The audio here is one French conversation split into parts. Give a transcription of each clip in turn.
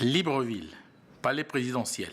Libreville, palais présidentiel.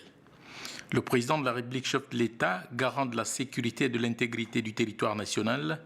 Le président de la République, chef de l'État, garant de la sécurité et de l'intégrité du territoire national,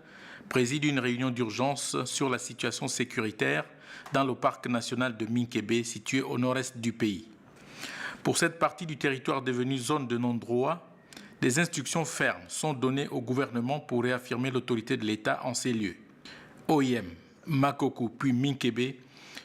préside une réunion d'urgence sur la situation sécuritaire dans le parc national de Minkébé, situé au nord-est du pays. Pour cette partie du territoire devenue zone de non-droit, des instructions fermes sont données au gouvernement pour réaffirmer l'autorité de l'État en ces lieux. OIM, Makoko puis Minkébé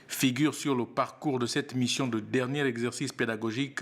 figurent sur le parcours de cette mission de dernier exercice pédagogique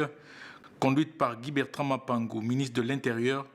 conduite par Guy Bertrand Mapangou, ministre de l'Intérieur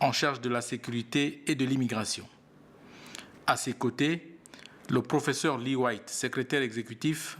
en charge de la sécurité et de l'immigration. À ses côtés, le professeur Lee White, secrétaire exécutif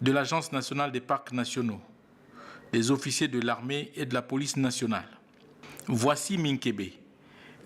de l'Agence nationale des parcs nationaux, des officiers de l'armée et de la police nationale. Voici Minkébé,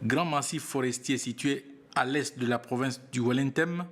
grand massif forestier situé à l'est de la province du Wellington,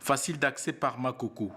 facile d'accès par Makoko.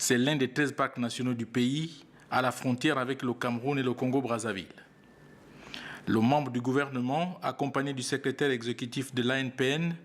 C'est l'un des 13 parcs nationaux du pays, à la frontière avec le Cameroun et le Congo-Brazzaville. Le membre du gouvernement, accompagné du secrétaire exécutif de l'ANPN,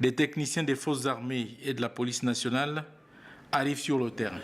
des techniciens des forces armées et de la police nationale, arrive sur le terrain.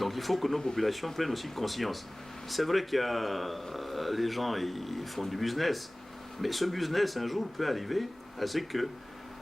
Donc il faut que nos populations prennent aussi conscience. C'est vrai qu'il y a les gens, ils font du business, mais ce business un jour peut arriver à ce que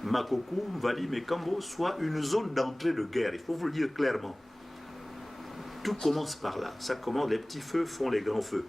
Makoko, Valim et Kambo soient une zone d'entrée de guerre. Il faut vous le dire clairement. Tout commence par là. Ça commence, les petits feux font les grands feux.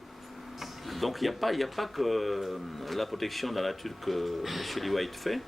Donc il n'y a pas que la protection de la nature que M. Lee White fait.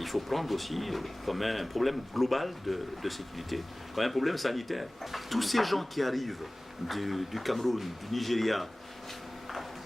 Il faut prendre aussi comme un problème global de sécurité, comme un problème sanitaire. Tous ces gens qui arrivent du Cameroun, du Nigeria,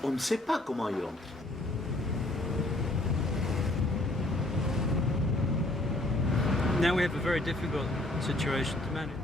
on ne sait pas comment ils rentrent.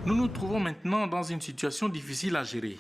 Nous nous trouvons maintenant dans une situation difficile à gérer.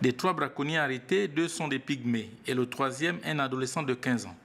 Des 3 braconniers arrêtés, 2 sont des pygmées et le 3e, un adolescent de 15 ans.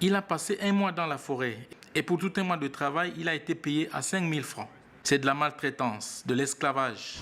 Il a passé 1 mois dans la forêt et pour tout un mois de travail, il a été payé à 5 000 francs. C'est de la maltraitance, de l'esclavage.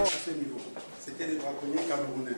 À ce niveau, c'était des braconniers camerounais.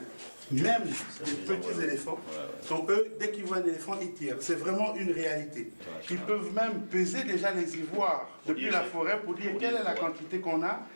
Même les petits éléphants, donc eux, dès qu'ils voient un éléphant, ils tirent. C'est vraiment une réalité. Ils peuvent même peser déjà les ivoires depuis la forêt pour dire quelle est la quantité qu'on a.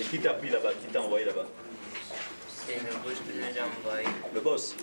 Et qui t'a pris là-bas, qui t'a envoyé là-bas? C'est le boss qui nous a envoyé. Le boss?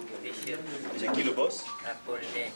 C'est qui le boss? Apollinaire.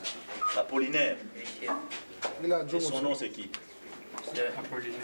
Apollinaire. Et son nom c'est qui? Apollinaire.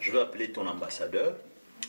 Je vais appeler ton ambassadeur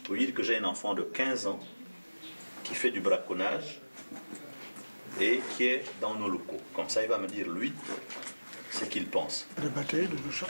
pour dire que j'ai un enfant de 15 ans qui fait du braconnage et qui est dans nos locaux. Comme ça, il va me dire, lui, ce qu'il pense. Des batailles de chasse.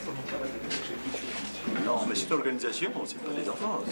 Non, mais c'est l'organisation, c'est pas les enfants.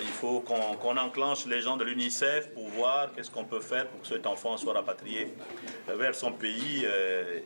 Il faut qu'on enclenche les gens de l'UNICEF pour voir qu'est-ce qu'on peut faire pour que cet enfant soit rapatrié vers son pays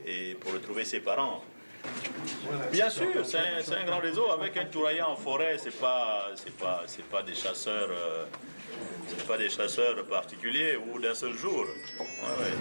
et pour retrouver ses parents. Bien sûr, c'est un grand réseau avec un touraillant en forêt, c'est pas des chasseurs, c'est pas des chasseurs particuliers ou d'un seul jour. Ouais.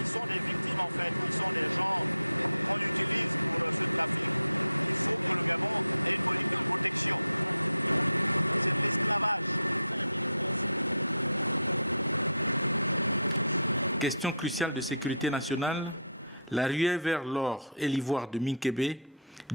Ils sont des victimes en fait, ils sont des gens qu'on utilise pour ce trafic. Il faut que le Gabon ait une politique de protection. C'est de l'esclavage. Question cruciale de sécurité nationale, la ruée vers l'or et l'ivoire de Minkébé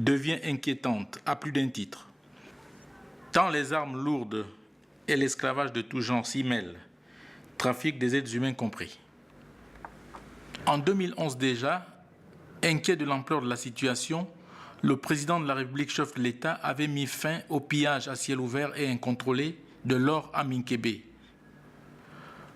devient inquiétante à plus d'un titre. Tant les armes lourdes et l'esclavage de tout genre s'y mêlent, trafic des êtres humains compris. En 2011 déjà, inquiet de l'ampleur de la situation, le président de la République, chef de l'État, avait mis fin au pillage à ciel ouvert et incontrôlé de l'or à Minkébé.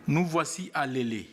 Nous voici à Lélé,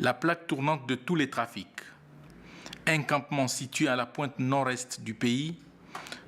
la plaque tournante de tous les trafics. Un campement situé à la pointe nord-est du pays,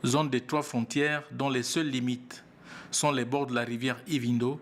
zone des 3 frontières dont les seules limites sont les bords de la rivière Ivindo,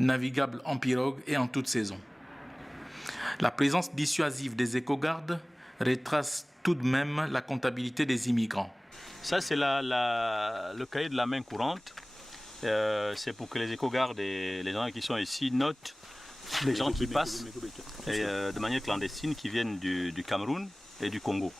navigable en pirogue et en toute saison. La présence dissuasive des écogardes retrace tout de même la comptabilité des immigrants. Ça, c'est le cahier de la main courante. C'est pour que les écogardes et les gens qui sont ici notent les gens qui passent de manière clandestine, qui viennent du Cameroun et du Congo.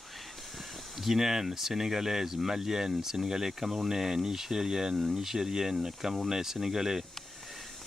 Guinéenne, sénégalaise, malienne, sénégalais, camerounais, nigérienne, camerounais, sénégalais,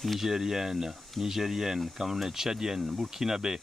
nigérienne, camerounaise, tchadienne, burkinabé,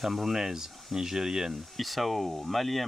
camerounaise, nigérienne, Bissau, malien,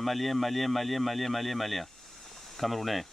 camerounais.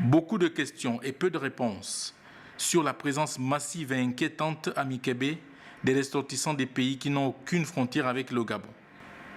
Beaucoup de questions et peu de réponses sur la présence massive et inquiétante à Mikébé des ressortissants des pays qui n'ont aucune frontière avec le Gabon.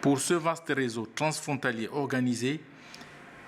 Pour ce vaste réseau transfrontalier organisé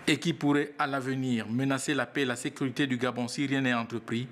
et qui pourrait à l'avenir menacer la paix et la sécurité du Gabon si rien n'est entrepris,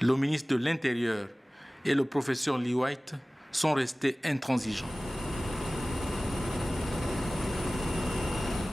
le ministre de l'Intérieur et le professeur Lee White sont restés intransigeants.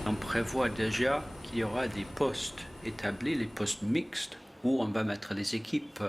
On prévoit déjà qu'il y aura des postes établis, les postes mixtes, où on va mettre les équipes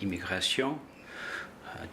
immigration,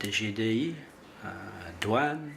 DGDI, douane,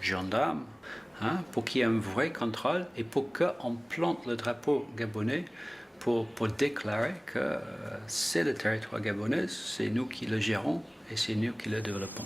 gendarmes, pour qu'il y ait un vrai contrôle et pour qu'on plante le drapeau gabonais pour déclarer que c'est le territoire gabonais, c'est nous qui le gérons et c'est nous qui le développons.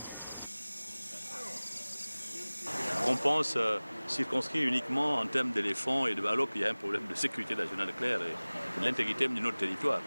On pense circonscrit uniquement en termes d'éléphants et alors qu'il y a un problème de sécurité nationale clair et de l'intégrité de notre territoire.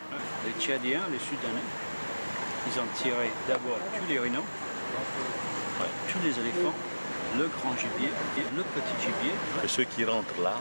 Les Tchadiens, les Soudanais, ils ont tiré d'abord tous les rhinos, tous les éléphants, le grand gibier et le petit gibier. Et ceux qui rentrent là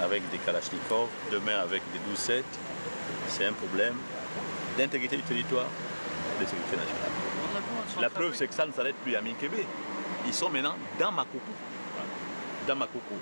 avec des kalachnikovs, demain avec des 12-7, c'est un problème d'intégrité du territoire, de sécurité nationale. La preuve, c'est que ça ne s'arrête plus à Mikébé. Ils sont maintenant dans Makoko. Dans Makoko.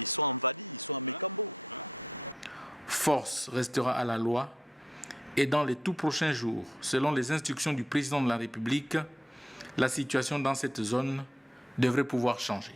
Ils sont en Vadi, ils sont à Mekambo. Force restera à la loi et dans les tout prochains jours, selon les instructions du président de la République, la situation dans cette zone devrait pouvoir changer.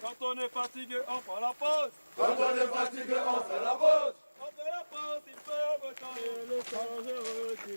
Quand on est fatigué, on prend la pause. Quand on est fatigué, on fait la pause. On fait la pause, il faut me changer le